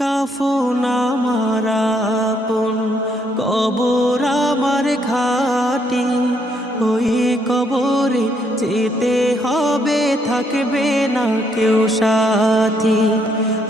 কাফন আমার আপন, কবর আমার ঘাটি, ওই কবরে যেতে হবে, থাকবে না কেউ সাথী।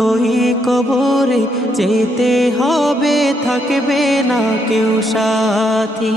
ওই কবরে যেতে হবে, থাকবে না কেউ সাথী।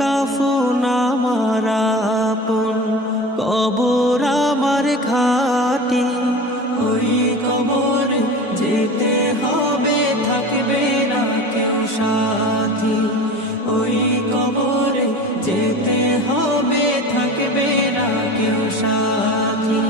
কাফন আমার আপন, কবর আমার ঘাটি, ওই কবরে যেতে হবে, থাকবে না কেউ সাথী। ওই কবরে যেতে হবে, থাকবে না কেউ সাথী।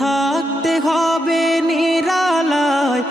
থাকতে হবে নিরালায়,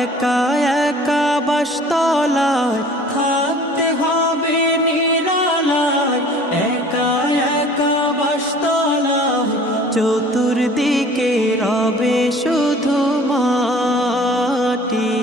একা একা বাসতলায়। থাকতে হবে নিরালায়, একা একা বাসতলায়। চতুর্দিকে রবে শুধু মাটি,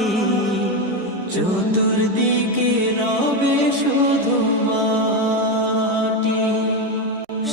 চতুর্দিকে রবে শুধু মাটি।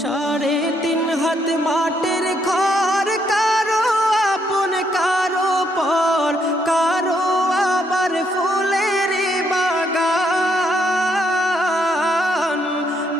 3.5 হাত মাটির ঘর, কারো আপন কারো পর, কারো আবার ফুলের বাগান,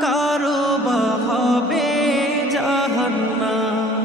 কারো বা হবে জাহান্নাম।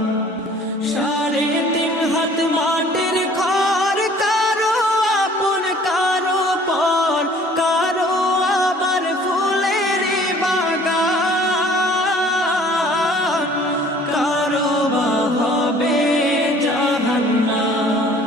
3.5 হাত মাটির ঘর, কারো আপন কারো পর, কারো আবার ফুলের বাগান, কারো বা হবে জাহান্নাম।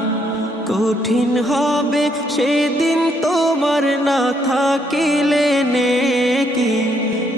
কঠিন হবে সেদিন তোমার না থাকিলে নেকি,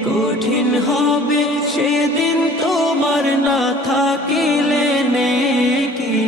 কঠিন হবে সেদিন তোমার না থাকিলে নেকি।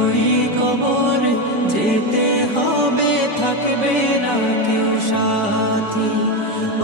ওই কবরে যেতে হবে, থাকবে না কেউ সাথী।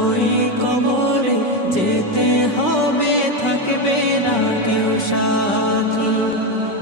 ওই কবরে যেতে হবে, থাকবে না কেউ সাথী।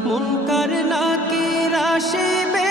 মুনকার নাকির আসিবে,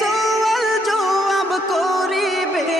সওয়াল জবাব করিবে,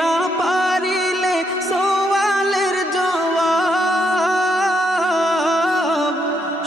না পারিলে সওয়ালের জবাব।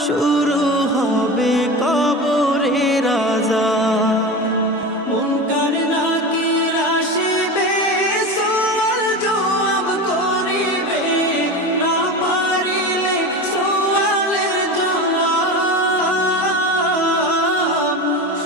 শুরু হবে কবরের আযাব। মুনকার নাকির আসিবে, সওয়াল জবাব করিবে, না পারিলে সওয়ালের জবাব।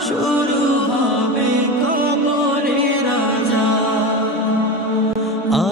শুরু হবে কবরের আযাব।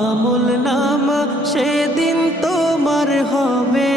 আমল নামা সেদিন তোমার হবে